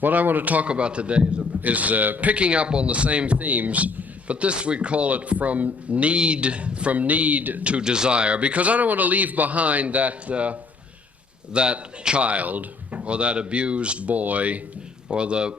What I want to talk about today is picking up on the same themes, but this we call it from need to desire, because I don't want to leave behind that child or that abused boy or the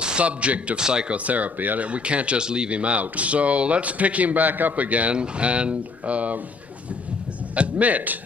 subject of psychotherapy. We can't just leave him out. So let's pick him back up again and admit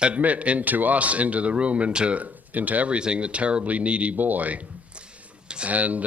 into us, into the room, into everything, the terribly needy boy. And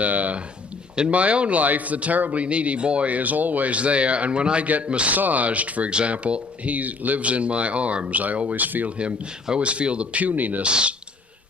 in my own life, the terribly needy boy is always there, and when I get massaged, for example, he lives in my arms. I always feel him. I always feel the puniness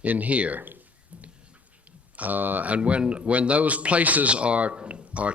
in here. And when those places are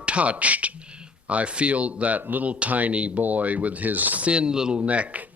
touched, I feel that little tiny boy with his thin little neck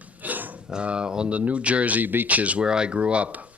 on the New Jersey beaches where I grew up,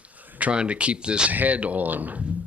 trying to keep this head on,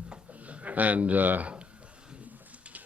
and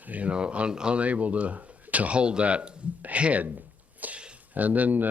unable to hold that head. And then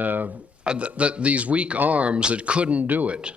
these weak arms that couldn't do it,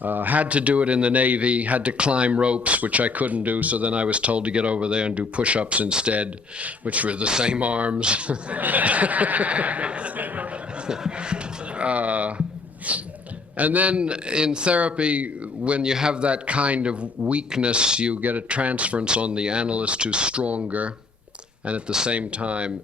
had to do it in the Navy, had to climb ropes, which I couldn't do, so then I was told to get over there and do push-ups instead, which were the same arms. And then in therapy, when you have that kind of weakness, you get a transference on the analyst who's stronger, and at the same time,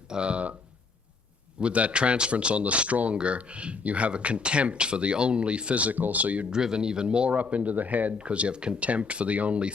with that transference on the stronger, you have a contempt for the only physical, so you're driven even more up into the head because you have contempt for the only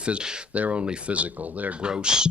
they're only physical, they're gross,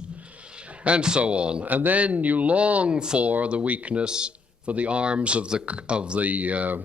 and so on. And then you long for the weakness, for the arms of the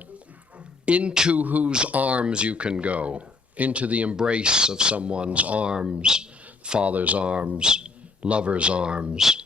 into whose arms you can go, into the embrace of someone's arms, father's arms, lover's arms,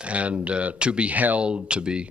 and to be held, to be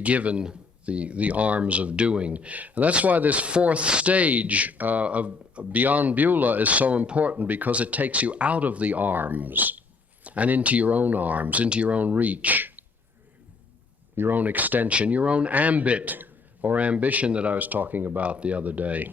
given the arms of doing. And that's why this fourth stage of Beyond Beulah is so important, because it takes you out of the arms and into your own arms, into your own reach, your own extension, your own ambit, or ambition that I was talking about the other day.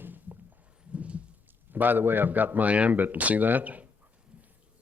By the way, I've got my ambit. See that?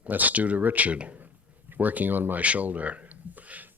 That's due to Richard, working on my shoulder.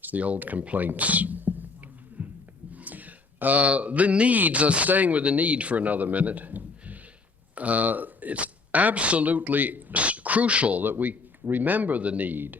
It's the old complaints. The needs, staying with the need for another minute. It's absolutely crucial that we remember the need.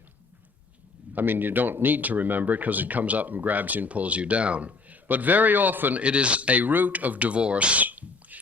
I mean, you don't need to remember it because it comes up and grabs you and pulls you down. But very often it is a root of divorce.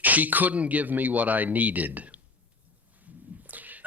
She couldn't give me what I needed.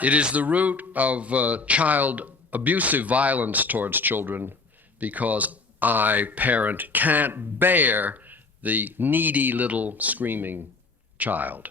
It is the root of child abusive violence towards children, because I, parent, can't bear the needy little screaming child.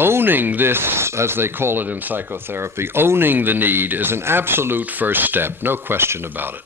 Owning this, as they call it in psychotherapy, owning the need is an absolute first step, no question about it.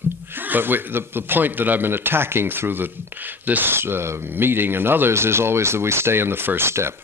But the point that I've been attacking through this meeting and others is always that we stay in the first step.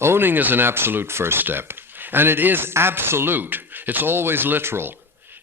Owning is an absolute first step. And it is absolute. It's always literal.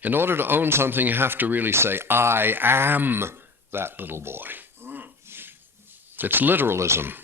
In order to own something, you have to really say, I am that little boy. It's literalism.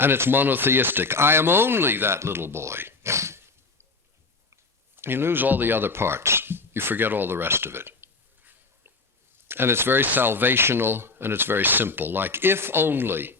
And it's monotheistic. I am only that little boy. You lose all the other parts. You forget all the rest of it. And it's very salvational, and it's very simple. Like, if only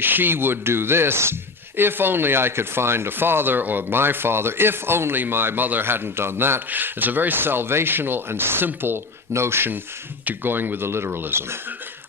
she would do this, if only I could find a father or my father, if only my mother hadn't done that. It's a very salvational and simple notion to going with the literalism.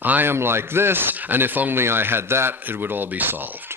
I am like this, and if only I had that, it would all be solved.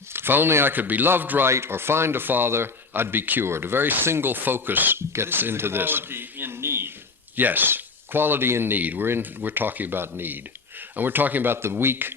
If only I could be loved right or find a father, I'd be cured. A very single focus gets into this. Quality in need. Yes, quality in need. We're talking about need. And we're talking about the weak,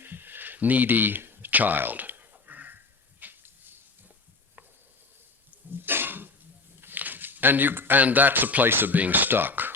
needy child. And that's a place of being stuck.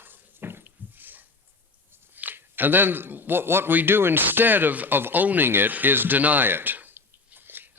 And then what we do instead of owning it is deny it.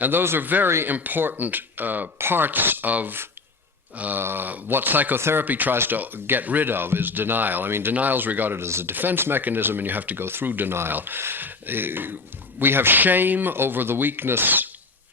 And those are very important parts of what psychotherapy tries to get rid of is denial. I mean, denial is regarded as a defense mechanism, and you have to go through denial. We have shame over the weakness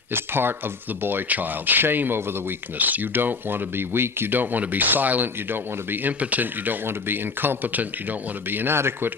is part of the boy child. Shame over the weakness. You don't want to be weak. You don't want to be silent. You don't want to be impotent. You don't want to be incompetent. You don't want to be inadequate.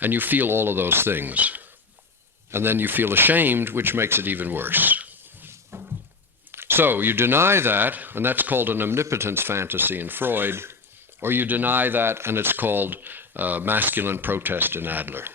And you feel all of those things. And then you feel ashamed, which makes it even worse. So you deny that, and that's called an omnipotence fantasy in Freud, or you deny that, and it's called masculine protest in Adler.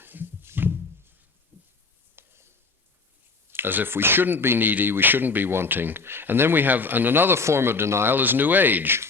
As if we shouldn't be needy, we shouldn't be wanting. And then we have, and another form of denial is New Age.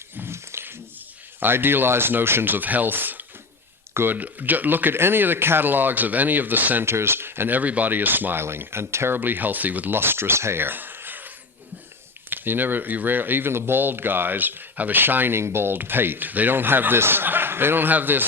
Idealized notions of health, good. Look at any of the catalogs of any of the centers, and everybody is smiling and terribly healthy with lustrous hair. Even the bald guys have a shining bald pate. They don't have this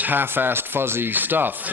half-assed fuzzy stuff.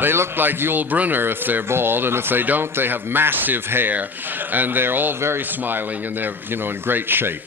They look like Yul Brynner if they're bald, and if they don't, they have massive hair, and they're all very smiling, and they're, in great shape.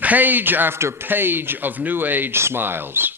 Page after page of New Age smiles.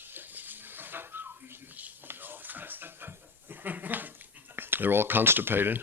They're all constipated.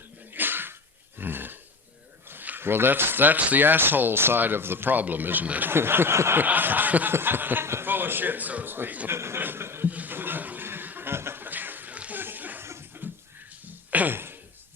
Well, that's the asshole side of the problem, isn't it? Full of shit, so to speak.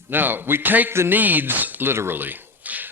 Now, we take the needs literally.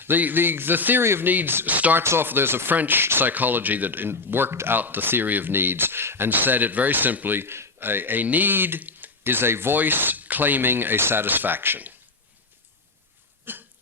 The theory of needs starts off, there's a French psychology that worked out the theory of needs and said it very simply, a need is a voice claiming a satisfaction.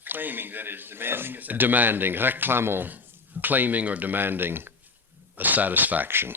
Claiming, that is, demanding a satisfaction. Demanding, réclamant, claiming or demanding a satisfaction.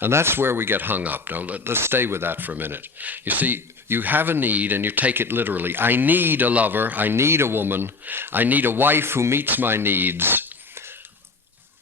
And that's where we get hung up. Now, let's stay with that for a minute. You see, you have a need and you take it literally. I need a lover. I need a woman. I need a wife who meets my needs.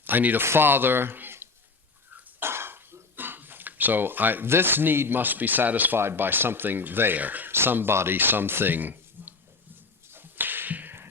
I need a father. So this need must be satisfied by something there, somebody, something.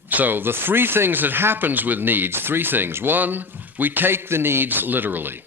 So the three things that happens with needs, three things. One, we take the needs literally.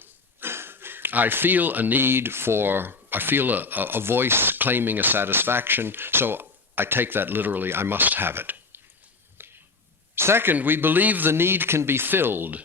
I feel a need for, I feel a voice claiming a satisfaction, so I take that literally, I must have it. Second, we believe the need can be filled.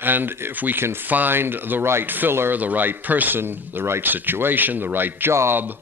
And if we can find the right filler, the right person, the right situation, the right job,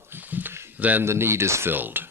then the need is filled.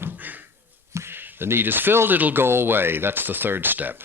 The need is filled, it'll go away. That's the third step.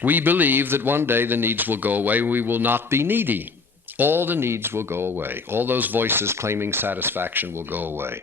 We believe that one day the needs will go away, we will not be needy. All the needs will go away. All those voices claiming satisfaction will go away.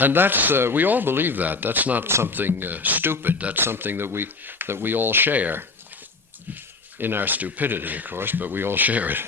And that's, we all believe that. That's not something stupid. That's something that we all share. In our stupidity, of course, but we all share it.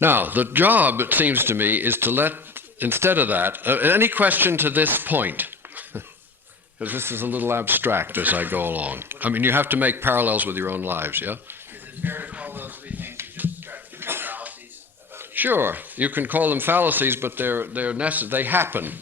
Now, the job, it seems to me, is to let, instead of that, any question to this point? Because this is a little abstract as I go along. I mean, you have to make parallels with your own lives, yeah? Is it fair to call those three things you just described to be fallacies? Sure, you can call them fallacies, but they happen.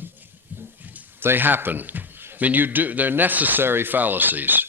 They happen. I mean, they're necessary fallacies.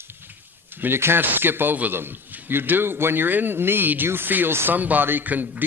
I mean, you can't skip over them. You do, when you're in need, you feel somebody can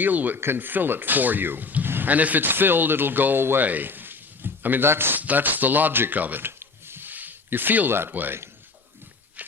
fill it for you. And if it's filled, it'll go away. I mean, that's the logic of it. You feel that way.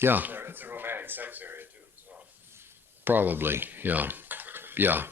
Yeah. It's a romantic sex area, too, as well. Probably, yeah. Yeah.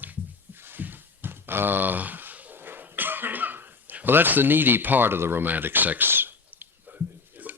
Well, that's the needy part of the romantic sex.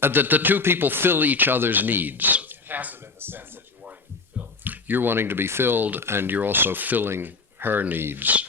That the two people fill each other's needs. It's passive in the sense that you're wanting to be filled. You're wanting to be filled, and you're also filling her needs.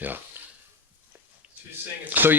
Yeah. So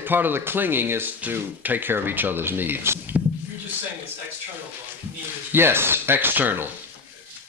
part of the clinging is to take care of each other's needs. You're just saying it's external, though. Need is Yes, external.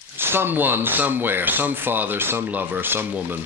Someone, somewhere, some father, some lover, some woman.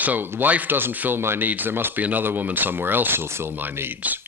So the wife doesn't fill my needs, there must be another woman somewhere else who'll fill my needs.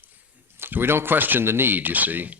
So we don't question the need, you see.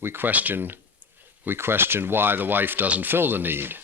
We question why the wife doesn't fill the need.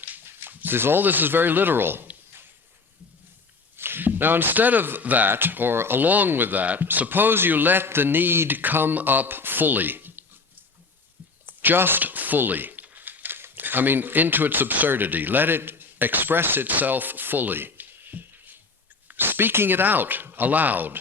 All this is very literal. Now, instead of that, or along with that, suppose you let the need come up fully. Just fully. I mean, into its absurdity. Let it express itself fully. Speaking it out aloud.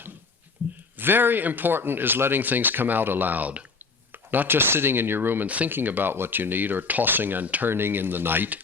Very important is letting things come out aloud. Not just sitting in your room and thinking about what you need or tossing and turning in the night,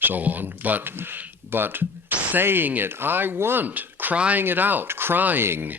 so on, but saying it, I want, crying it out, crying,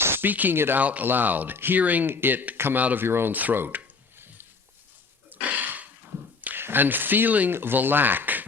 speaking it out aloud, hearing it come out of your own throat. And feeling the lack,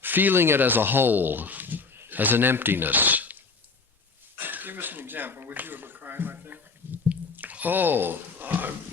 feeling it as a whole, as an emptiness. Give us an example. Would you ever cry like that? Oh,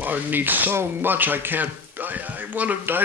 I need so much. I can't. I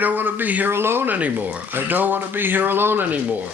don't want to be here alone anymore. I don't want to be here alone anymore.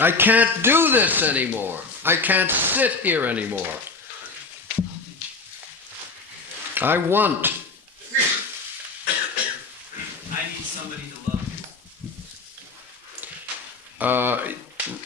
I can't do this anymore. I can't sit here anymore. I want. I need somebody to love me.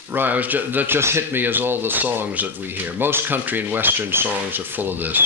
Right, that just hit me as all the songs that we hear. Most country and western songs are full of this.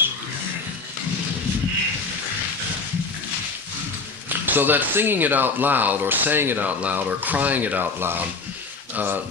So that singing it out loud, or saying it out loud, or crying it out loud,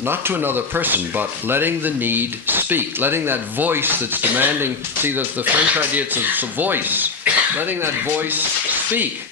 not to another person, but letting the need speak, letting that voice that's demanding, see, the French idea, it's a voice, letting that voice speak,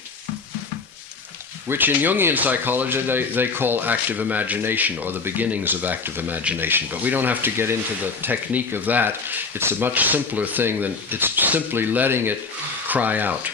which in Jungian psychology they call active imagination, or the beginnings of active imagination. But we don't have to get into the technique of that. It's a much simpler thing than it's simply letting it cry out.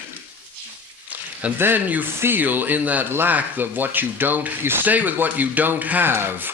And then you feel in that lack of what you don't, you stay with what you don't have.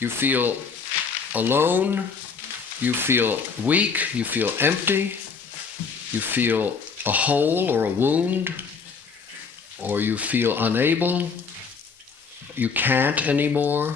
You feel alone, you feel weak, you feel empty, you feel a hole or a wound, or you feel unable, you can't anymore,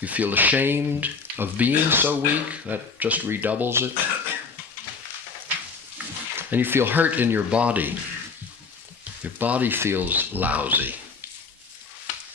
you feel ashamed of being so weak, that just redoubles it. And you feel hurt in your body. Your body feels lousy,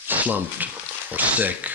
slumped or sick.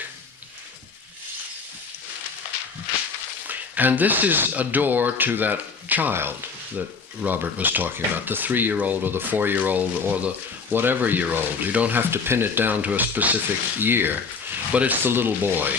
And this is a door to that child that Robert was talking about, the 3-year-old or the 4-year-old or the whatever year old. You don't have to pin it down to a specific year, but it's the little boy.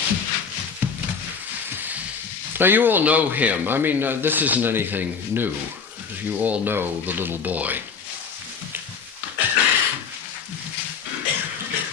Now you all know him. I mean, this isn't anything new. You all know the little boy.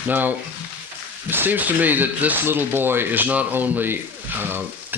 Now, it seems to me that this little boy is not only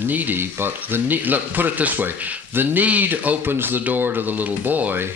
needy, but put it this way, the need opens the door to the little boy,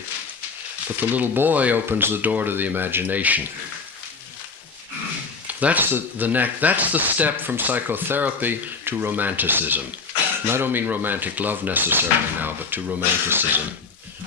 but the little boy opens the door to the imagination. That's that's the step from psychotherapy to romanticism. And I don't mean romantic love necessarily now, but to romanticism.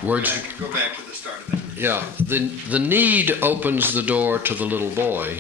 Words. Go back to the start of that. Yeah, the need opens the door to the little boy,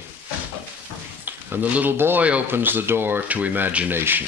and the little boy opens the door to imagination.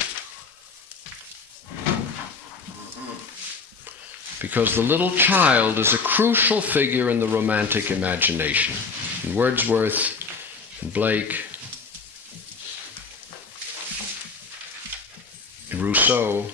Because the little child is a crucial figure in the romantic imagination. In Wordsworth, in Blake, in Rousseau,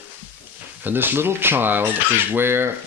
and this little child is where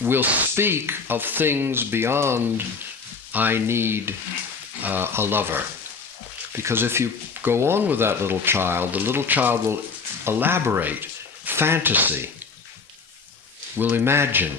we'll speak of things beyond I need a lover. Because if you go on with that little child, the little child will elaborate fantasy, will imagine.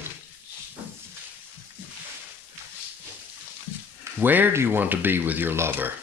Where do you want to be with your lover?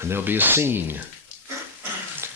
And there'll be a scene.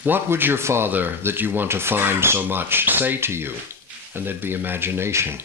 What would your father that you want to find so much say to you? And there'd be imagination.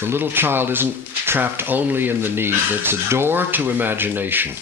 The little child isn't trapped only in the need. It's a door to imagination.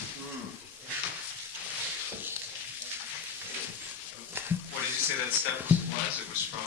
What did you say that step was? It was from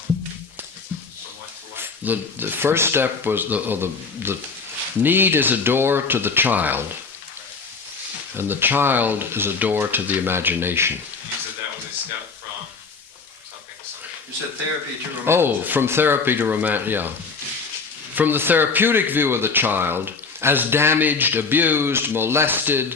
what to what? The first step was the need is a door to the child, and the child is a door to the imagination. You said that was a step from something You said therapy to romanticism. Oh, from therapy to yeah. From the therapeutic view of the child, as damaged, abused, molested,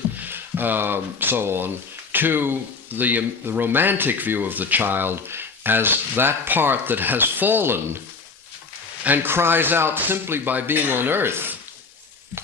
so on, to the romantic view of the child as that part that has fallen and cries out simply by being on earth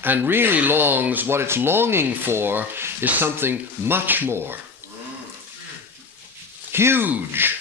and really longs, what it's longing for is something much more. Huge.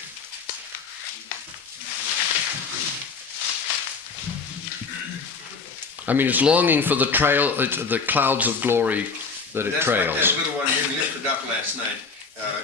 I mean, it's longing for the the clouds of glory that it trails. That's like that little one we lifted up last night,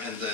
and the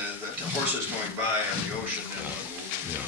horses going by on the ocean. Yeah.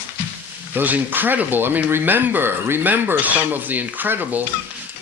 Those incredible, I mean, remember some of the incredible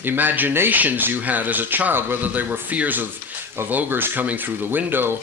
imaginations you had as a child, whether they were fears of ogres coming through the window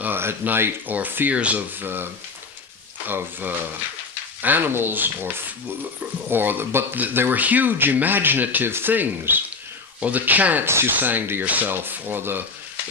at night, or fears of animals, but they were huge imaginative things, or the chants you sang to yourself, or the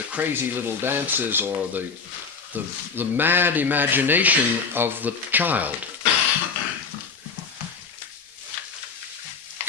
crazy little dances, or the mad imagination of the child.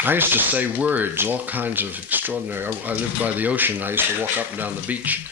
I used to say words, all kinds of extraordinary. I lived by the ocean. I used to walk up and down the beach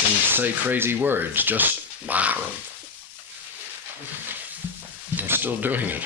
and say crazy words, just. I'm still doing it.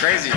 Crazy.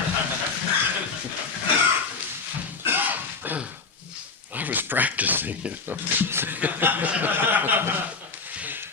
I was practicing, you know.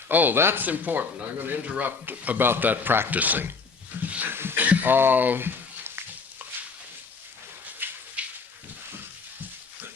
Oh, that's important. I'm going to interrupt about that practicing.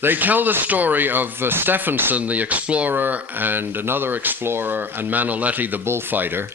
They tell the story of Stephenson, the explorer, and another explorer, and Manoletti, the bullfighter.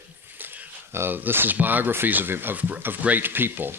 This is biographies of great people.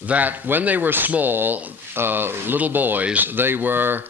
That when they were small, little boys, they were...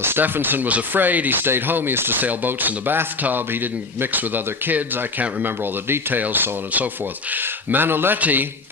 Stephenson was afraid. He stayed home. He used to sail boats in the bathtub. He didn't mix with other kids. I can't remember all the details, so on and so forth. Manoletti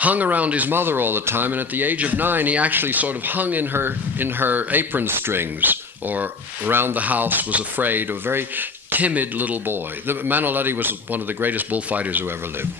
hung around his mother all the time, and at the age of 9, he actually sort of hung in her apron strings, or around the house, was afraid, a very timid little boy. Manoletti was one of the greatest bullfighters who ever lived.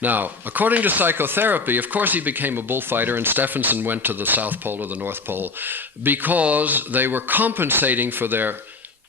Now, according to psychotherapy, of course he became a bullfighter, and Stephenson went to the South Pole or the North Pole because they were compensating for their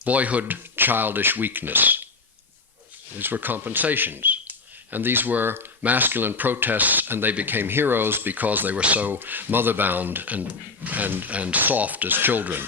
boyhood childish weakness. These were compensations. And these were masculine protests, and they became heroes because they were so mother-bound and soft as children.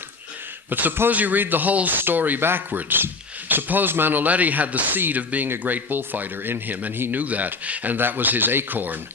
But suppose you read the whole story backwards. Suppose Manoletti had the seed of being a great bullfighter in him, and he knew that, and that was his acorn.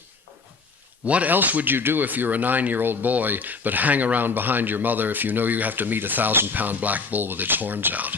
What else would you do if you're a 9-year-old boy, but hang around behind your mother if you know you have to meet a 1,000-pound black bull with its horns out?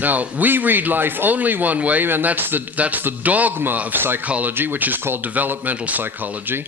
Now, we read life only one way, and that's the dogma of psychology, which is called developmental psychology.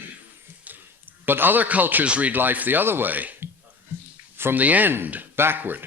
But other cultures read life the other way, from the end, backward.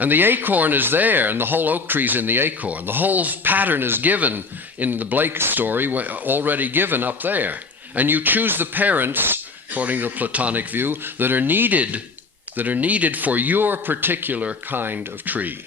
And the acorn is there, and the whole oak tree's in the acorn. The whole pattern is given in the Blake story, already given up there. And you choose the parents, according to the Platonic view, that are needed for your particular kind of tree.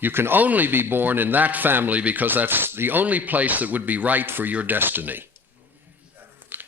You can only be born in that family because that's the only place that would be right for your destiny.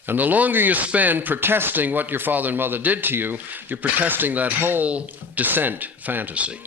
And the longer you spend protesting what your father and mother did to you, you're protesting that whole descent fantasy.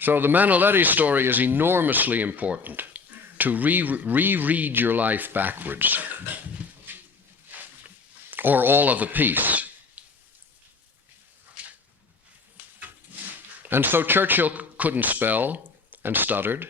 So the Manoletti story is enormously important, to reread your life backwards, or all of a piece. And so Churchill couldn't spell and stuttered.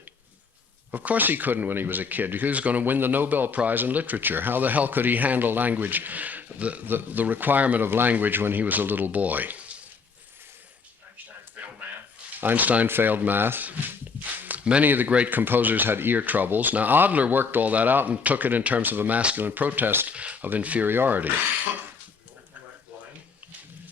Of course he couldn't when he was a kid, because he was going to win the Nobel Prize in Literature. How the hell could he handle language, the requirement of language when he was a little boy? Einstein failed math. Many of the great composers had ear troubles. Now Adler worked all that out and took it in terms of a masculine protest of inferiority.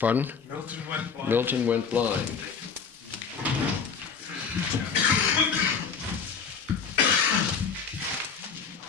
Pardon? Milton went blind.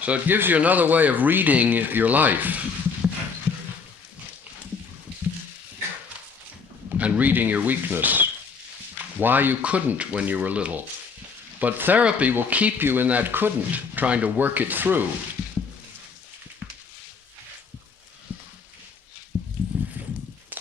So it gives you another way of reading your life and reading your weakness, why you couldn't when you were little. But therapy will keep you in that couldn't, trying to work it through.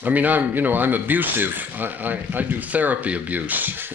I mean, I'm abusive. I do therapy abuse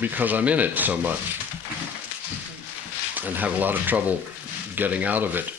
because I'm in it so much and have a lot of trouble getting out of it,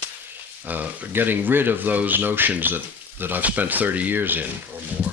getting rid of those notions that I've spent 30 years in or more.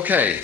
Okay.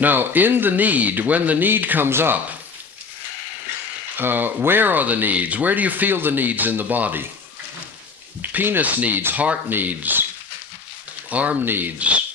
Now, in the need, when the need comes up, where are the needs? Where do you feel the needs in the body? Penis needs, heart needs, arm needs.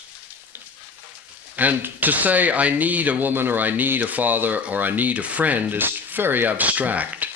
And to say I need a woman or I need a father or I need a friend is very abstract.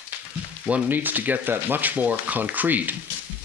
One needs to get that much more concrete.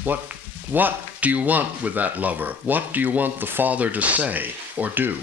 What do you want with that lover? What do you want the father to say or do?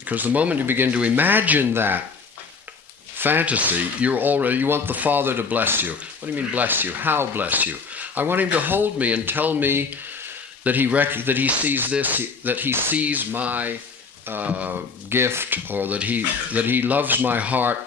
Because the moment you begin to imagine that fantasy, you want the father to bless you. What do you mean bless you? How bless you? I want him to hold me and tell me that he sees this, that he sees my gift, or that he loves my heart,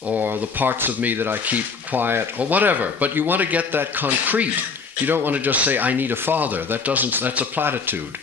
or the parts of me that I keep quiet, or whatever. But you want to get that concrete. You don't want to just say, I need a father. That's a platitude.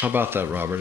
How about that, Robert?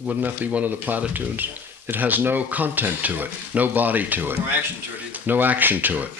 Wouldn't that be one of the platitudes? It has no content to it, no body to it. No action to it either. No action to it.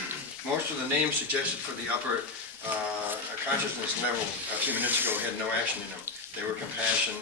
Most of the names suggested for the upper consciousness level a few minutes ago had no action in them. They were compassion,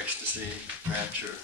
ecstasy, rapture.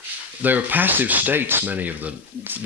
They were passive states, many of the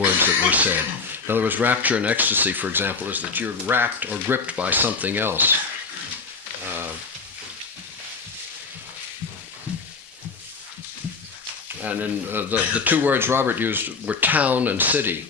words that were said. In other words, rapture and ecstasy, for example, is that you're wrapped or gripped by something else. And in the two words Robert used were town and city.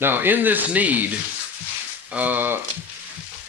Now, in this need,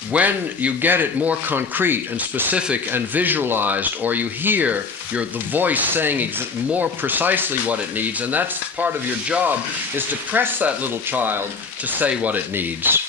when you get it more concrete and specific and visualized, or you hear the voice saying more precisely what it needs, and that's part of your job, is to press that little child to say what it needs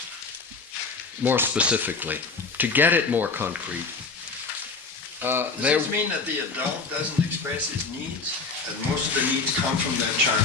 more specifically, to get it more concrete. Does this mean that the adult doesn't express his needs? That most of the needs come from that child?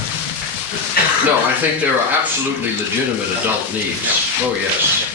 No, I think there are absolutely legitimate adult needs. Oh, yes.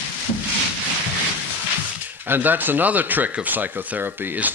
And that's another trick of psychotherapy, is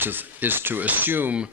to assume,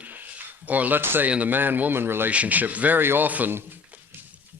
or let's say in the man-woman relationship, very often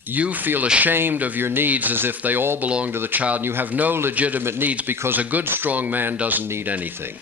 you feel ashamed of your needs as if they all belong to the child, and you have no legitimate needs because a good, strong man doesn't need anything.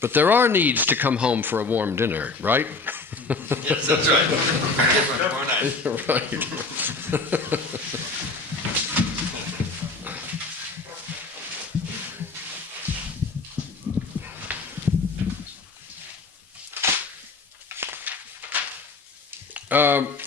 But there are needs to come home for a warm dinner, right? Yes, that's right. Right.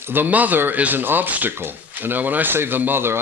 The mother is an obstacle. And now when I say the mother,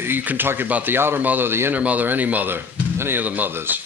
you can talk about the outer mother, the inner mother, any of the mothers,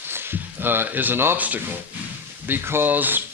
is an obstacle, because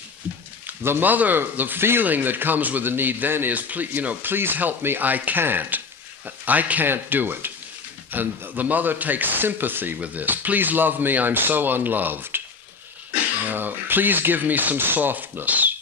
the mother, the feeling that comes with the need then is, please help me, I can't do it. And the mother takes sympathy with this. Please love me, I'm so unloved. Please give me some softness.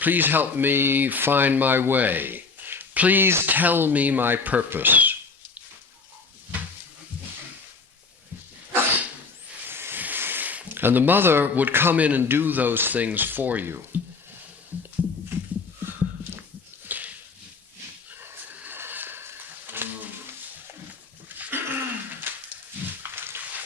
Please help me find my way. Please tell me my purpose. And the mother would come in and do those things for you.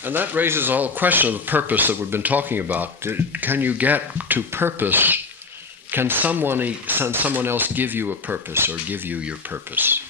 And that raises a whole question of the purpose that we've been talking about. Can you get to purpose? Can someone else give you a purpose or give you your purpose?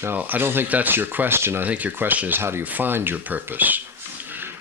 Now, I don't think that's your question. I think your question is, how do you find your purpose?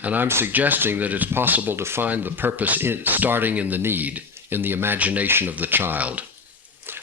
And I'm suggesting that it's possible to find the purpose starting in the need, in the imagination of the child.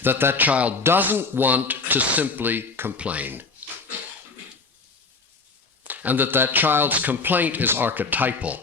That child doesn't want to simply complain. and that child's complaint is archetypal,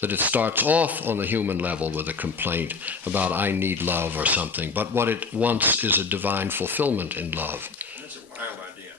that it starts off on the human level with a complaint about I need love or something, but what it wants is a divine fulfillment in love. That's a wild idea.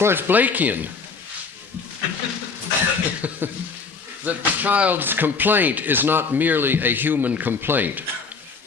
Well, it's Blakean. That the child's complaint is not merely a human complaint,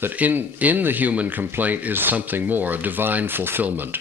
that in the human complaint is something more, a divine fulfillment,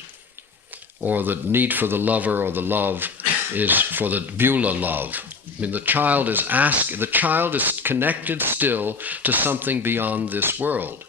or the need for the lover or the love is for the Beulah love. I mean, the child is connected still to something beyond this world,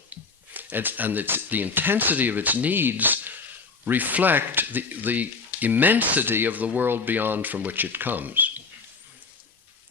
and the intensity of its needs reflect the immensity of the world beyond from which it comes.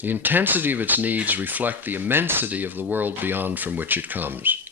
The intensity of its needs reflect the immensity of the world beyond from which it comes.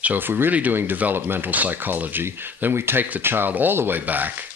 So if we're really doing developmental psychology, then we take the child all the way back,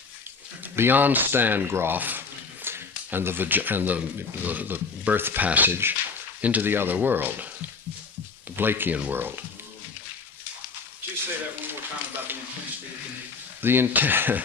beyond Stan Groff and the birth passage, into the other world, the Blakean world. Could you say that one more time about the intensity of the need?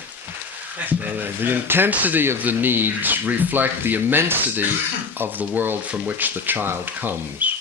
The intensity of the needs reflect the immensity of the world from which the child comes.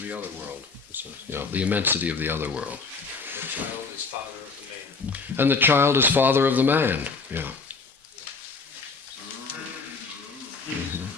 The other world, the immensity of the other world. The child is father of the man. And the child is father of the man, yeah. Mm-hmm.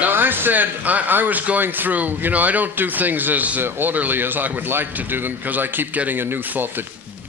Now I said, I was going through, I don't do things as orderly as I would like to do them because I keep getting a new thought that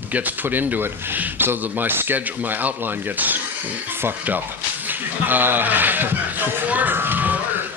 gets put into it so that my outline gets fucked up.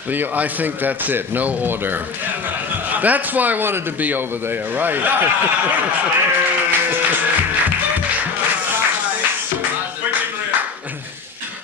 I think that's it, no order. That's why I wanted to be over there, right?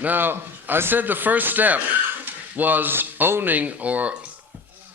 Now, I said the first step was owning or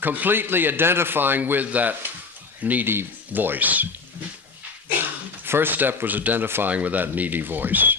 completely identifying with that needy voice. First step was identifying with that needy voice.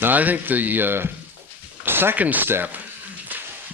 Now, I think the second step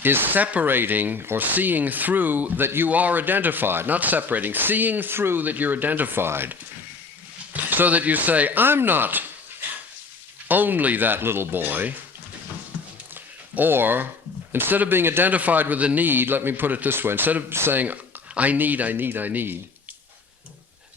is separating or seeing through that you are identified. Not separating, seeing through that you're identified. So that you say, I'm not only that little boy. Or, instead of being identified with the need, let me put it this way, instead of saying, I need,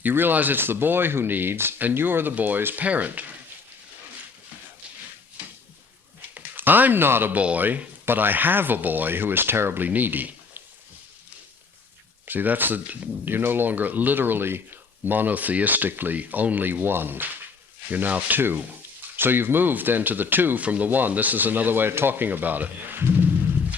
you realize it's the boy who needs, and you're the boy's parent. I'm not a boy, but I have a boy who is terribly needy. See, you're no longer literally, monotheistically only one. You're now two. So you've moved then to the two from the one. This is another way of talking about it.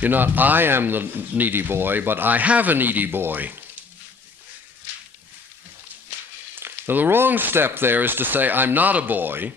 You're not, I am the needy boy, but I have a needy boy. Now the wrong step there is to say, I'm not a boy.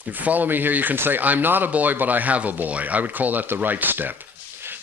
If you follow me here, you can say, I'm not a boy, but I have a boy. I would call that the right step.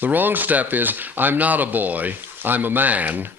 The wrong step is, I'm not a boy, I'm a man.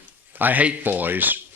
I hate boys.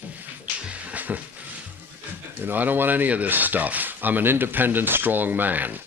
I don't want any of this stuff. I'm an independent, strong man.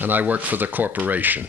And I work for the corporation.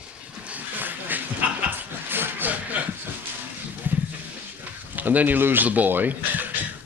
And then you lose the boy.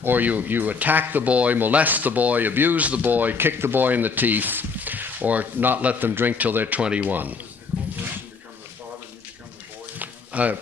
Or you attack the boy, molest the boy, abuse the boy, kick the boy in the teeth, or not let them drink till they're 21.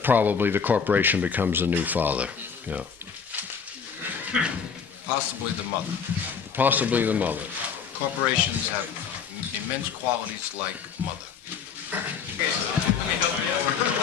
Probably the corporation becomes the new father. Yeah. Possibly the mother. Possibly the mother. Corporations have immense qualities like mother.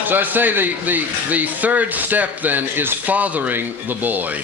So I say the third step then is fathering the boy.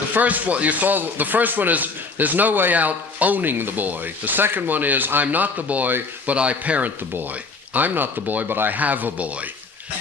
The first one, you saw, the first one is there's no way out owning the boy. The second one is I'm not the boy, but I parent the boy. I'm not the boy, but I have a boy.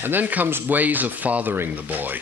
And then comes ways of fathering the boy.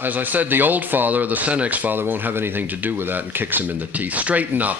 As I said, the old father, the Senex father, won't have anything to do with that and kicks him in the teeth. Straighten up.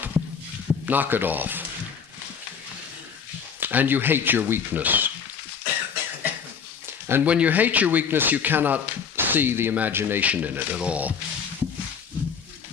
Knock it off. And you hate your weakness. And when you hate your weakness, you cannot see the imagination in it at all.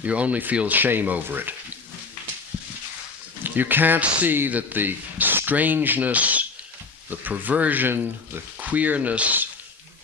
You only feel shame over it. You can't see that the strangeness, the perversion, the queerness,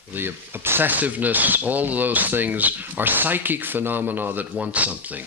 the obsessiveness, all of those things are psychic phenomena that want something.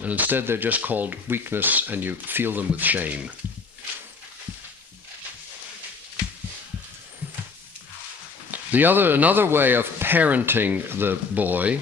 And instead they're just called weakness, and you feel them with shame. Another way of parenting the boy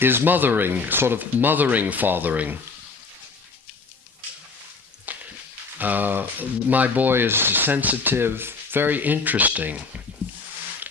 is mothering, sort of mothering, fathering. My boy is sensitive, very interesting,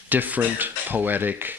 different, poetic,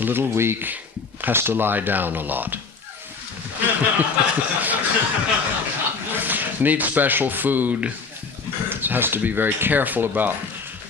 a little weak, has to lie down a lot. Needs special food, has to be very careful about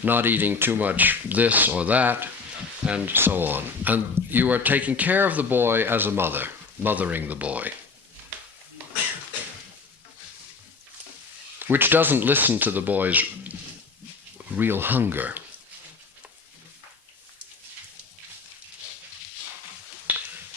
not eating too much this or that, and so on. And you are taking care of the boy as a mother, mothering the boy, which doesn't listen to the boy's real hunger.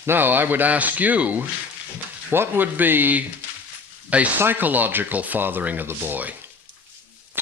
Now, I would ask you, what would be a psychological fathering of the boy?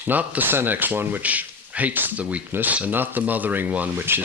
Not the Senex one, which hates the weakness, and not the mothering one, which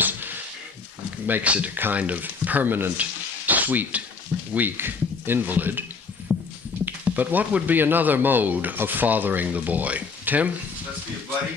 makes it a kind of permanent, sweet, weak invalid. But what would be another mode of fathering the boy? Tim? Let's be a buddy.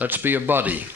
Let's be a buddy.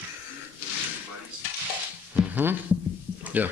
Yeah.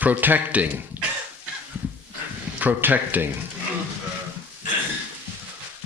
Protecting.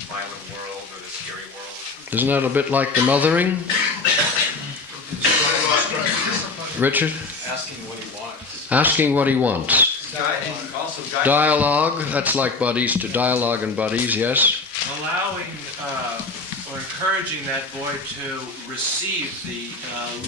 Violent world or the scary world. Isn't that a bit like the mothering? Richard? Asking what he wants. Asking what he wants. And also guiding. Dialogue, that's like buddies, to dialogue and buddies, yes? Allowing or encouraging that boy to receive the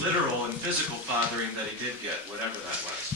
literal and physical fathering that he did get, whatever that was.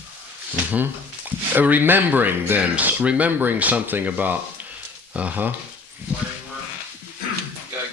Remembering then, remembering something about,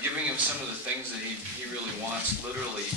Giving him some of the things that he really wants, literally,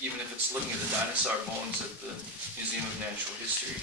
even if it's looking at the dinosaur bones at the Museum of Natural History.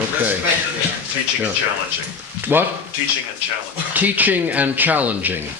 Okay. Teaching and challenging. What? Teaching and challenging. Teaching and challenging.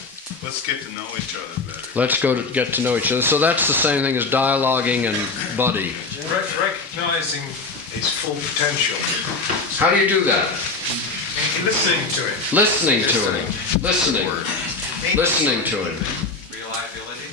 Let's get to know each other better. Let's go to get to know each other. So that's the same thing as dialoguing and buddy. Recognizing his full potential. How do you do that? Listening to him. Listening to him. Listening to him. Reliability.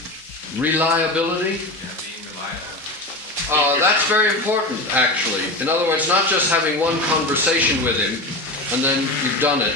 Reliability? Yeah, being reliable. That's very important, actually. In other words, not just having one conversation with him and then you've done it,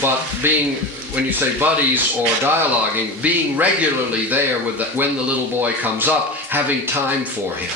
but being, when you say buddies or dialoguing, being regularly there with when the little boy comes up, having time for him.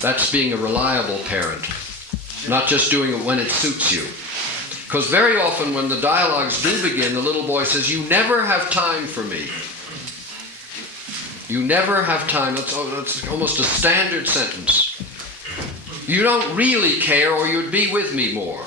That's being a reliable parent, not just doing it when it suits you. Because very often when the dialogues do begin, the little boy says, "You never have time for me. You never have time." That's almost a standard sentence. "You don't really care, or you'd be with me more.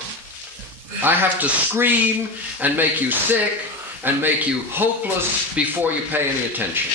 I have to scream and make you sick and make you hopeless before you pay any attention."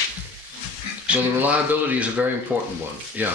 So the reliability is a very important one. Yeah.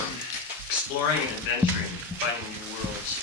Exploring and adventuring, finding new worlds.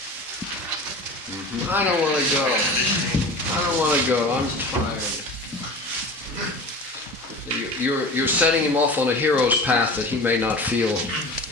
I don't want to go. I don't want to go. I'm tired. You're setting him off on a hero's path that he may not feel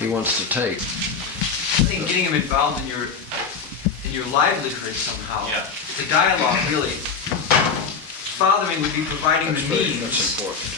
he wants to take. I think getting him involved in your livelihood somehow. Yeah. The dialogue, really. Fathering would be providing the means. That's important.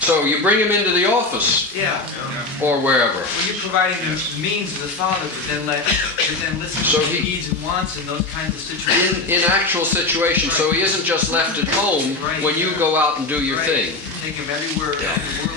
So you bring him into the office. Yeah. Or wherever. Well, you're providing the means of the father, but then listen So to his needs and wants in those kinds of situations. In actual situations, so he isn't just left at home when you go out and do your thing. Take him everywhere.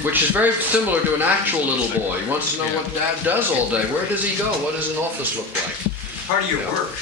Which is very similar to an actual little boy. He wants to know what Dad does all day. Where does he go? What does an office look like? Part of your work,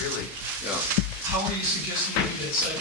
really. Yeah. How are you suggesting you get excited?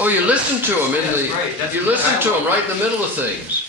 Oh, you listen to him That's listen to him right in the middle of things.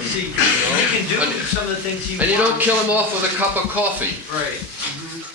See, he can do some of the things he wants. And you don't kill him off with a cup of coffee. Right.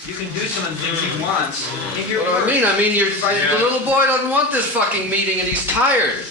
You can do some of the things he wants in your What work. I mean, the little boy doesn't want this fucking meeting and he's tired.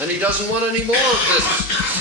And he doesn't want any more of this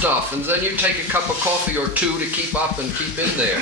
stuff. And then you take a cup of coffee or two to keep up and keep in there.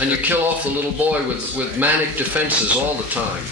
And you kill off the little boy with manic defenses all the time.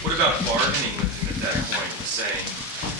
What about bargaining with him at that point, saying,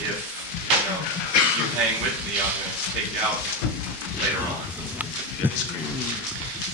if, you hang with me, I'm going to take you out later on?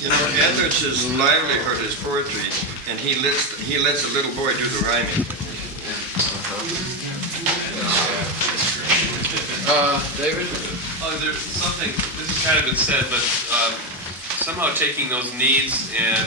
Enrich's livelihood is poetry, and he lets the little boy do the rhyming. David? There's something, this has kind of been said, but somehow taking those needs and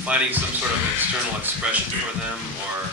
finding some sort of external expression for them, or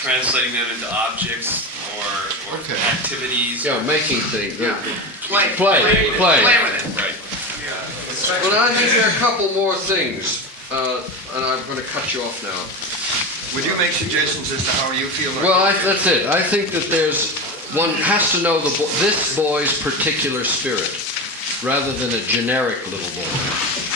translating them into objects or activities. Yeah, making things. Yeah. Play. Play with it. Right. Well, I think there are a couple more things, and I'm going to cut you off now. Would you make suggestions as to how you feel? Well, that's it. I think that one has to know this boy's particular spirit, rather than a generic little boy.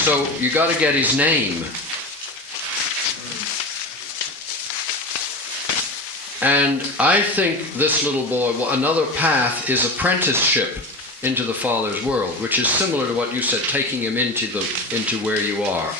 So you got to get his name. And I think this little boy, another path is apprenticeship into the Father's world, which is similar to what you said, taking him into where you are.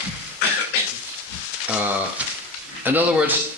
In other words,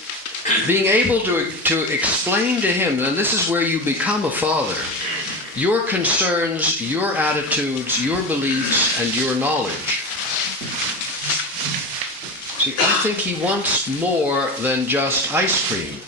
being able to explain to him, and this is where you become a father, your concerns, your attitudes, your beliefs, and your knowledge. See, I think he wants more than just ice cream.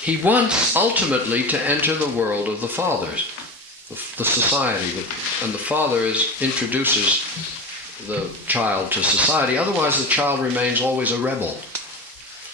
He wants ultimately to enter the world of the fathers, the society, and the father introduces the child to society. Otherwise, the child remains always a rebel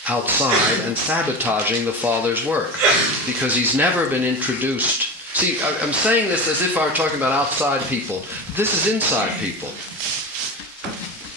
outside and sabotaging the father's work because he's never been introduced. See, I'm saying this as if I were talking about outside people. This is inside people.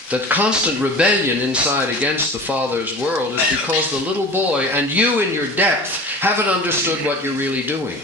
That constant rebellion inside against the Father's world is because the little boy and you in your depth haven't understood what you're really doing.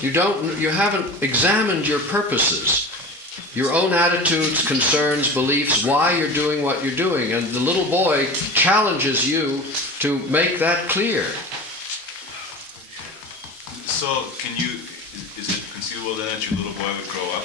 You haven't examined your purposes, your own attitudes, concerns, beliefs, why you're doing what you're doing. And the little boy challenges you to make that clear. So, is it conceivable then that your little boy would grow up?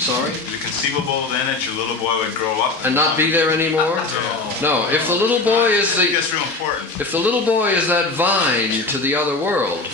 Sorry? Is it conceivable then that your little boy would grow up? And not be there anymore? No. If the little boy is I think that's real important. If the little boy is that vine to the other world,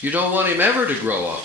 you don't want him ever to grow up.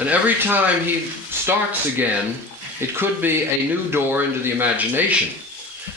And every time he starts again, it could be a new door into the imagination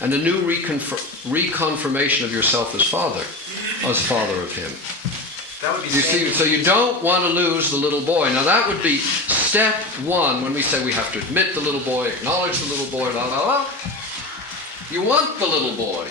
and a new reconfirmation of yourself as father of him. That would be You see, so you don't want to lose the little boy. Now that would be step one when we say we have to admit the little boy, acknowledge the little boy, la la la. You want the little boy.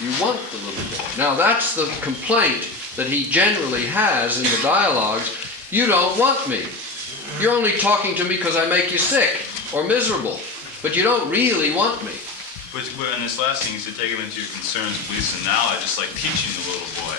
You want the little boy. Now that's the complaint that he generally has in the dialogues. You don't want me. You're only talking to me because I make you sick or miserable. But you don't really want me. But in this last thing, is to take him into your concerns, beliefs, and knowledge, just like teaching the little boy.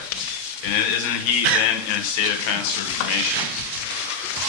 And isn't he then in a state of transformation?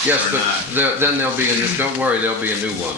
Yes, or but then there'll be a new, don't worry, there'll be a new one.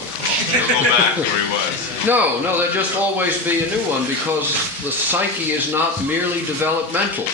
He'll go back to where he was. No, there'll just always be a new one because the psyche is not merely developmental.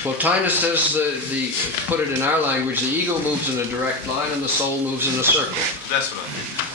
Plotinus says, put it in our language, the ego moves in a direct line and the soul moves in a circle. That's what I think.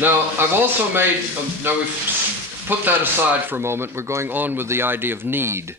Now, I've also now we've put that aside for a moment. We're going on with the idea of need.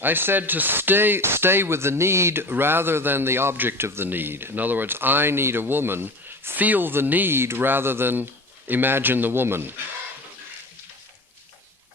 I said to stay with the need rather than the object of the need. In other words, I need a woman. Feel the need rather than imagine the woman.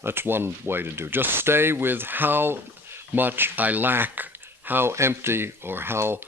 That's one way to do it. Just stay with how much I lack, how empty or how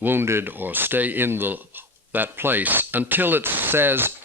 wounded, or stay in that place until it says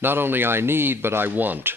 not only I need, but I want.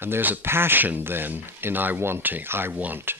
And there's a passion then in I wanting, I want.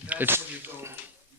And that's when you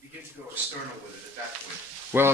begin to go external with it at that point. Well,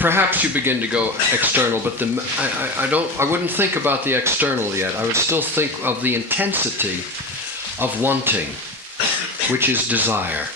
perhaps you begin to go external, but I wouldn't think about the external yet. I would still think of the intensity of wanting, which is desire.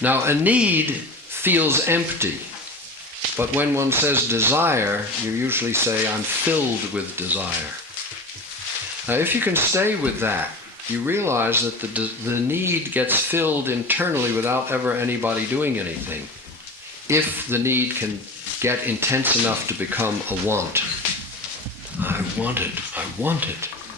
Now, a need feels empty, but when one says desire, you usually say, I'm filled with desire. Now, if you can stay with that, you realize that the need gets filled internally without ever anybody doing anything. If the need can get intense enough to become a want. I want it. I want it.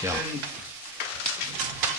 Yeah. And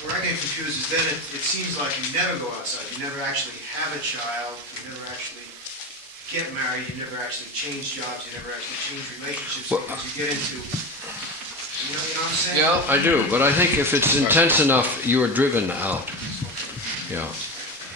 where I get confused is then it seems like you never go outside. You never actually have a child. You never actually get married. You never actually change jobs. You never actually change relationships because you get into... You know what I'm saying? Yeah, I do, but I think if it's intense enough, you are driven out. Yeah.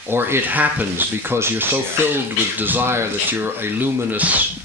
Or it happens because you're so filled with desire that you're luminous,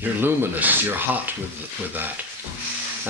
you're hot with that.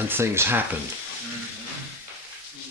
And things happen.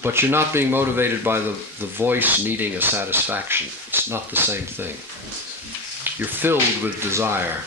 But you're not being motivated by the voice needing a satisfaction. It's not the same thing. You're filled with desire.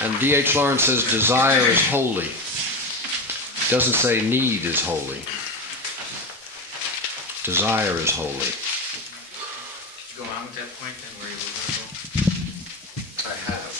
And D.H. Lawrence says desire is holy. Doesn't say need is holy. Desire is holy. Did you go on with that point then, where you were going to go? I have.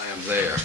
I am there.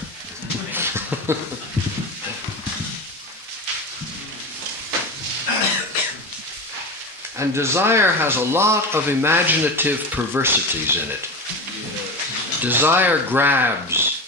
And desire has a lot of imaginative perversities in it. Desire grabs.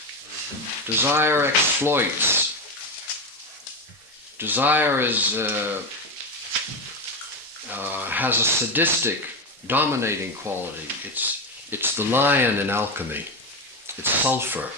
Desire exploits. Desire has a sadistic, dominating quality. It's the lion in alchemy. It's sulfur.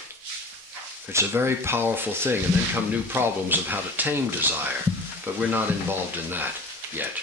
It's a very powerful thing, and then come new problems of how to tame desire. But we're not involved in that yet.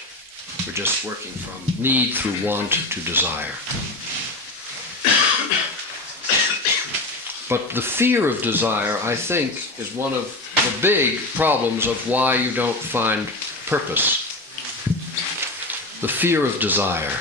We're just working from need through want to desire. But the fear of desire, I think, is one of the big problems of why you don't find purpose. The fear of desire.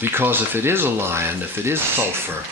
Because if it is a lion, if it is sulfur,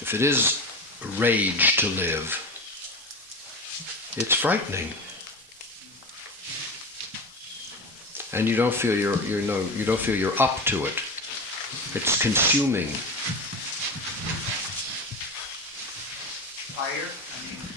if it is rage to live, it's frightening. And you don't feel you're up to it. It's consuming.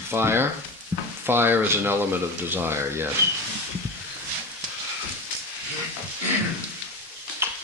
Fire? Fire is an element of desire, yes.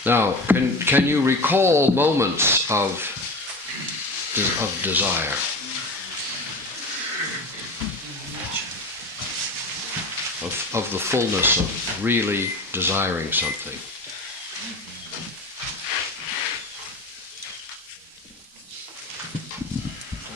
Now, can you recall moments of desire? Of the fullness of really desiring something?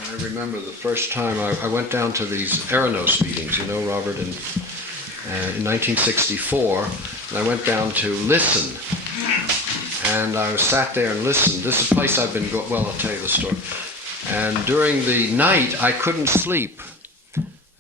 I remember the first time I went down to these Eranos meetings, you know, Robert, in 1964, and I went down to listen. And I sat there and listened. This is a place I've been going, well, I'll tell you the story. And during the night, I couldn't sleep.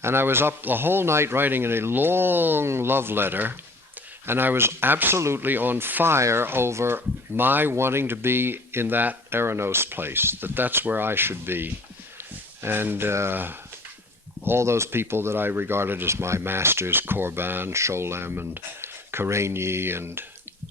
And I was up the whole night writing in a long love letter, and I was absolutely on fire over my wanting to be in that Eranos place, that's where I should be. And all those people that I regarded as my masters, Corban, Sholem, and Karenyi, and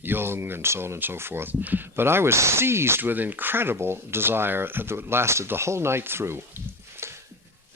Jung, and so on and so forth. But I was seized with incredible desire that lasted the whole night through.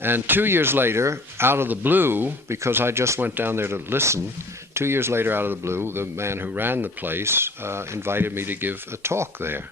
And 2 years later, out of the blue, because I just went down there to listen, 2 years later, out of the blue, the man who ran the place invited me to give a talk there.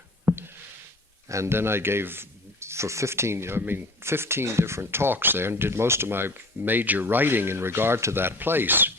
And then I gave for 15 different talks there, and did most of my major writing in regard to that place.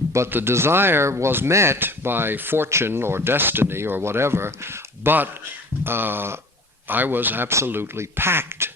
But the desire was met by fortune or destiny or whatever, but I was absolutely packed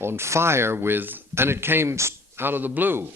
on fire with, and it came out of the blue.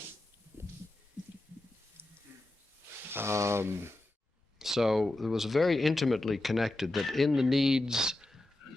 So it was very intimately connected, that in the needs,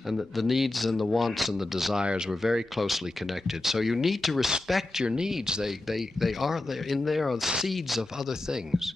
and the needs and the wants and the desires were very closely connected. So you need to respect your needs. They are there. In there are seeds of other things.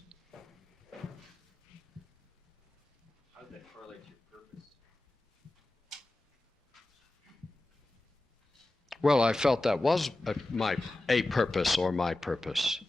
How do they correlate to your purpose? Well, I felt that was a purpose or my purpose.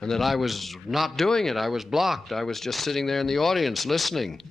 And that I was not doing it. I was blocked. I was just sitting there in the audience listening.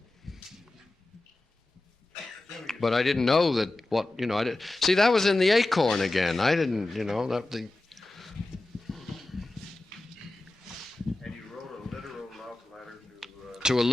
But I didn't know that I didn't. See, that was in the acorn again. I didn't, that the. And you wrote a literal love letter to a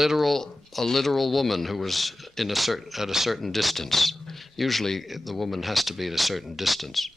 literal woman who was at a certain distance. Usually the woman has to be at a certain distance.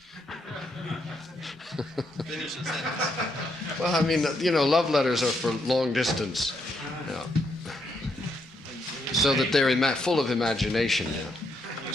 Finish the sentence. Well, I mean, love letters are for long distance. Yeah. So that they're full of imagination. Yeah.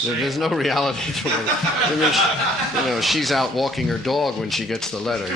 There's no reality to it. I mean, she's out walking her dog when she gets the letter,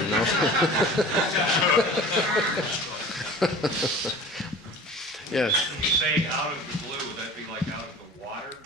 Yes. Saying out of the blue, would that be like out of the water?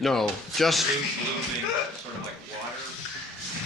No, just. Blue being sort of like water?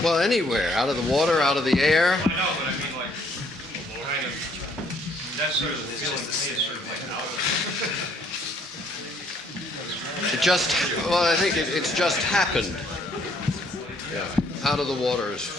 Well, anywhere. Out of the water, out of the air. Well, I know, but I mean like, kind of, that sort of feeling to me is sort of like out of. I think it's just happened. Yeah, out of the waters.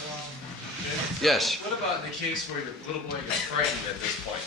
Yes. What about in the case where your little boy gets frightened at this point?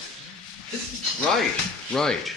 Right.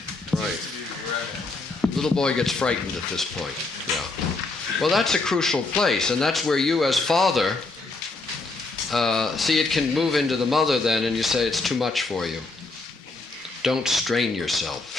Little boy gets frightened at this point. Yeah. Well, that's a crucial place, and that's where you as father, see, it can move into the mother then, and you say it's too much for you. Don't strain yourself.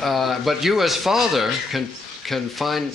But you as father can find,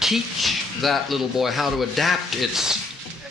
teach that little boy how to adapt its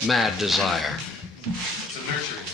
mad desire. It's a nurturing.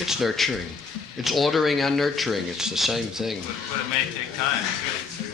It's nurturing. It's ordering and nurturing. It's the same thing. But it may take time, too.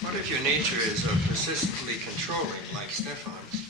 What if your nature is persistently controlling, like Stefan's?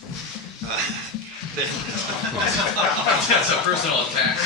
That's a personal attack.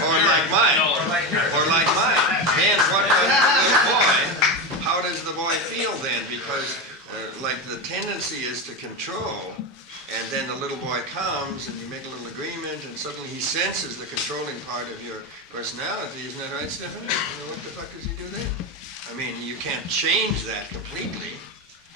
Or like mine. Then what does the boy, how does the boy feel then? Because like the tendency is to control, and then the little boy comes and you make a little agreement and suddenly he senses the controlling part of your personality. Isn't that right, Stefan? What the fuck does he do then? I mean, you can't change that completely.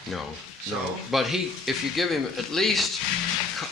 No. So, but if you give him at least,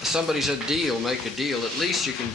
somebody said make a deal, at least you can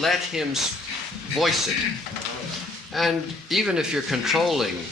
let him voice it. And even if you're controlling,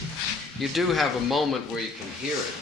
you do have a moment where you can hear it.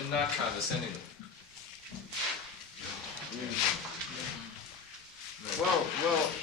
And not condescending. Well,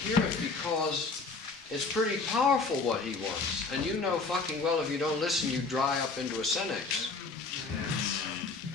hear it because it's pretty powerful what he wants. And you know fucking well if you don't listen, you dry up into a senex.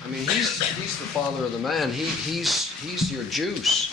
I mean, he's the father of the man. He's your juice,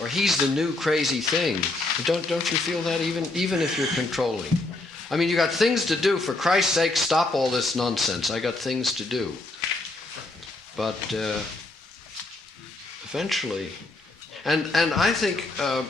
or he's the new crazy thing. Don't you feel that even if you're controlling? I mean, you got things to do. For Christ's sake, stop all this nonsense. I got things to do. But eventually, and I think I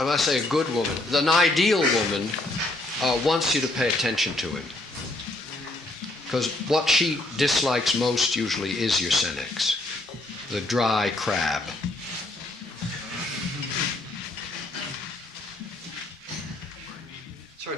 must say a good woman, an ideal woman, wants you to pay attention to him. Because what she dislikes most usually is your senex, the dry crab. so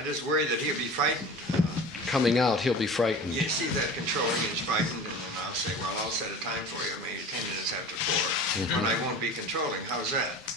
I just worry that he'll be frightened. Coming out, he'll be frightened. You see that controlling and he's frightened, and then I'll say, well, I'll set a time for you, maybe 10 minutes after 4. Mm-hmm. But I won't be controlling. How's that?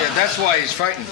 Yeah, that's why he's frightened.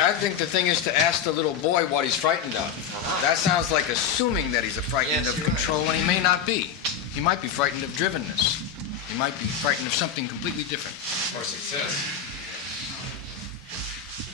I think the thing is to ask the little boy what he's frightened of. That sounds like assuming that he's frightened of control, and he may not be. He might be frightened of drivenness. He might be frightened of something completely different. Or success.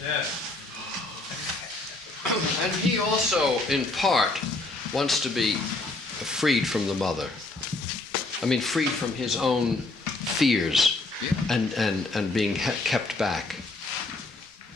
Yeah. And he also, in part, wants to be freed from the mother. I mean, freed from his own fears. Yeah. And being kept back.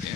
Yeah.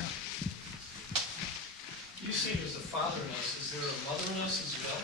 You see it as a father in us. Is there a mother in us as well?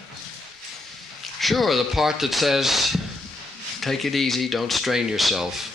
Sure, the part that says, take it easy, don't strain yourself.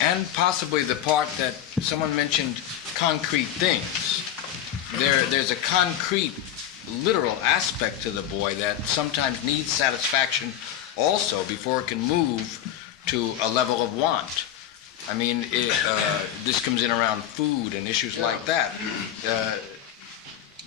And possibly the part that someone mentioned, concrete things. There's a concrete, literal aspect to the boy that sometimes needs satisfaction also before it can move to a level of want. I mean, this comes in around food and issues like that.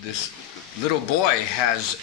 This little boy has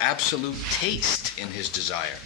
absolute taste in his desire.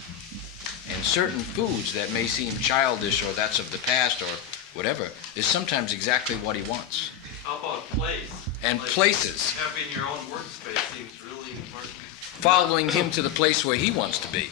And certain foods that may seem childish or that's of the past or whatever is sometimes exactly what he wants. How about place? And places. Having your own workspace seems really important. Following him to the place where he wants to be.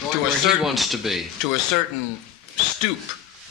Going where he wants to be. To a certain stoop,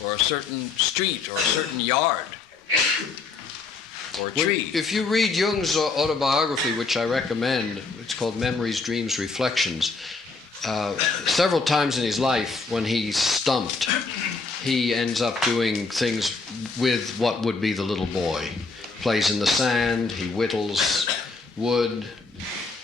or a certain street, or a certain yard, or a tree. If you read Jung's autobiography, which I recommend, it's called Memories, Dreams, Reflections, several times in his life when he's stumped, he ends up doing things with what would be the little boy. Plays in the sand, he whittles wood,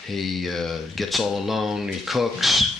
he gets all alone, he cooks.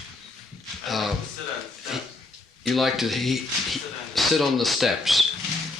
You like to sit on the steps.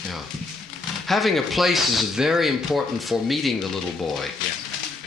Yeah. Having a place is very important for meeting the little boy.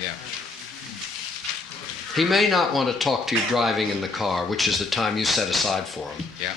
Yeah. He may not want to talk to you driving in the car, which is the time you set aside for him. Yeah.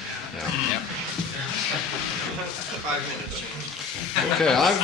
5 minutes. Okay, I've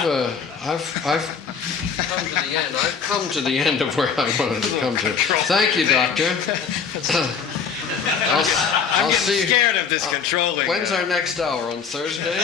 come to the end. I've come to the end of where I wanted to come to. Thank you, Doctor. I'm getting scared of this controlling. When's our next hour? On Thursday? You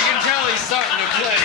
can tell he's starting to play.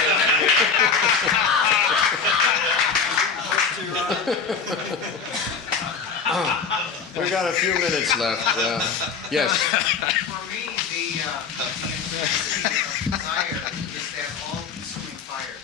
We got a few minutes left. Yes. For me, the intensity of desire is that all-consuming fire.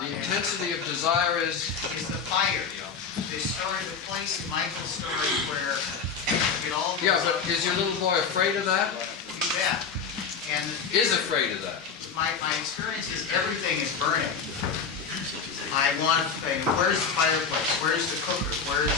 The intensity of desire is the fire. The story, the place in Michael's story where it all goes yeah, but up. is your little boy afraid of that? You bet. And Is afraid of that? my experience is everything is burning. I want, where's the fireplace? Where's the cooker? Where's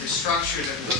the structure that was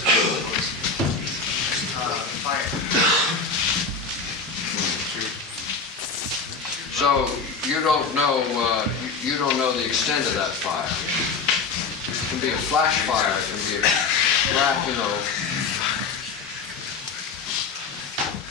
fire? So you don't know the extent of that fire. It can be a flash fire. It can be a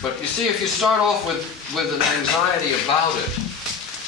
But you see, if you start off with an anxiety about it,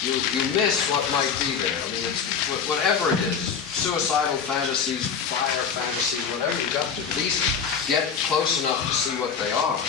you miss what might be there. I mean, it's whatever it is, suicidal fantasies, fire fantasies, whatever, you got to at least get close enough to see what they are.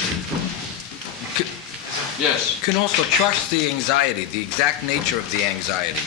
Yes. You can also trust the anxiety, the exact nature of the anxiety.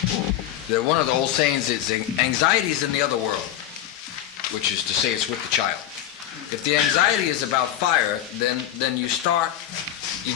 One of the old sayings is anxiety is in the other world, which is to say it's with the child. If the anxiety is about fire, then you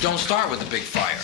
don't start with a big fire.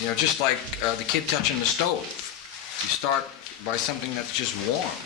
You know, just like the kid touching the stove. You start by something that's just warm.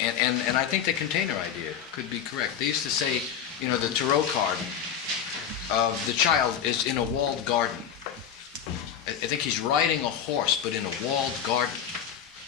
And I think the container idea could be correct. They used to say, you know, the tarot card of the child is in a walled garden. I think he's riding a horse, but in a walled garden.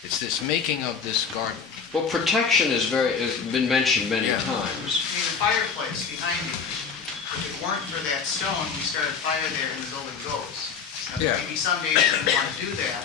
It's this making of this garden. Well, protection has been mentioned many times. I mean, the fireplace behind me, if it weren't for that stone, we started fire there and the building goes. Now, maybe someday we want to do that,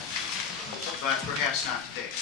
but perhaps not today.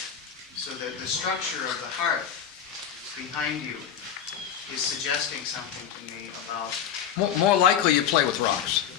So the structure of the hearth behind you is suggesting something to me about... More likely you play with rocks.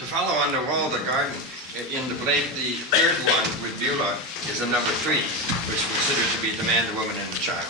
To follow on the wall of the garden, in the blade, the third one with Beulah is a number 3, which is considered to be the man, the woman, and the child.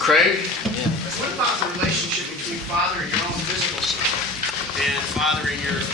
Craig? What about the relationship between fathering your own physical self and fathering your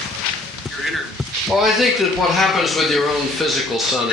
inner? Well, I think that what happens with your own physical son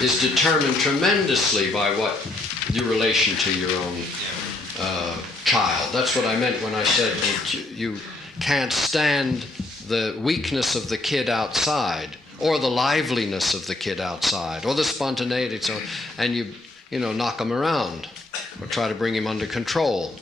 is determined tremendously by what your relation to your own child. That's what I meant when I said that you can't stand the weakness of the kid outside, or the liveliness of the kid outside, or the spontaneity. So, and you knock him around, or try to bring him under control,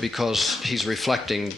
because he's reflecting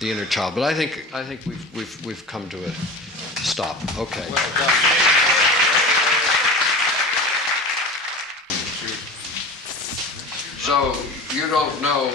the inner child. But I think we've come to a stop. Okay. Well done. So you don't know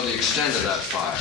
the extent of that fire.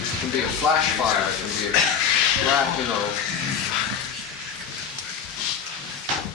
It can be a flash fire. It can be a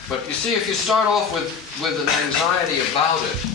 But you see, if you start off with an anxiety about it,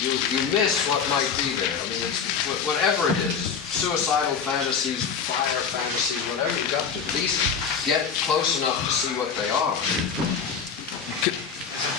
you miss what might be there. I mean, it's whatever it is, suicidal fantasies, fire fantasies, whatever, you got to at least get close enough to see what they are.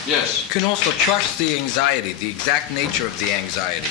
Yes? You can also trust the anxiety, the exact nature of the anxiety.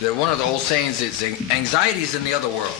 One of the old sayings is anxiety is in the other world,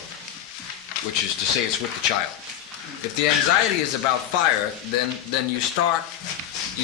which is to say it's with the child. If the anxiety is about fire, then you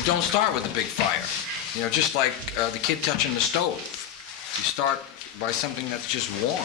don't start with a big fire. You know, just like the kid touching the stove. You start by something that's just warm.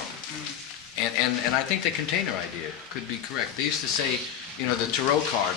And I think the container idea could be correct. They used to say, you know, the tarot card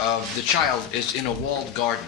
of the child is in a walled garden.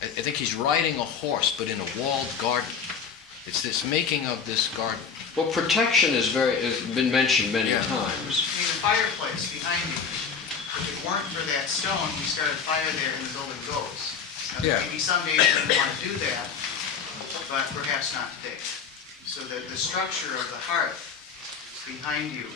I think he's riding a horse, but in a walled garden. It's this making of this garden. Well, protection has been mentioned many times. I mean, the fireplace behind me, if it weren't for that stone, we started fire there and the building goes. Now, maybe someday we want to do that, but perhaps not today. So that the structure of the hearth behind you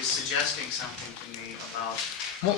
is suggesting something to me about...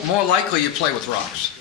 More likely you play with rocks.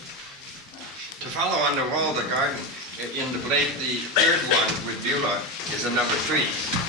To follow on the wall of the garden, in the blade, the third one with Beulah is a number 3,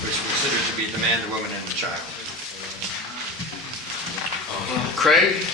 which is considered to be the man, the woman, and the child. Craig?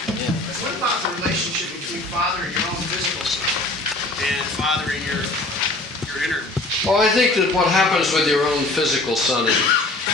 What about the relationship between fathering your own physical self and fathering your inner? Well, I think that what happens with your own physical son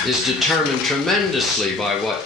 is determined tremendously by what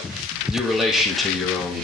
your relation to your own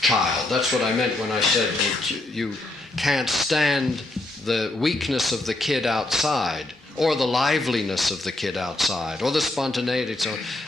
child. That's what I meant when I said that you can't stand the weakness of the kid outside, or the liveliness of the kid outside, or the spontaneity,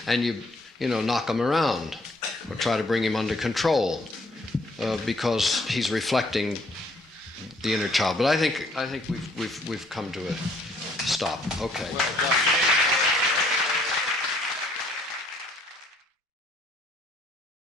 and you knock him around, or try to bring him under control, because he's reflecting the inner child. But I think we've come to a stop. Okay. Well done.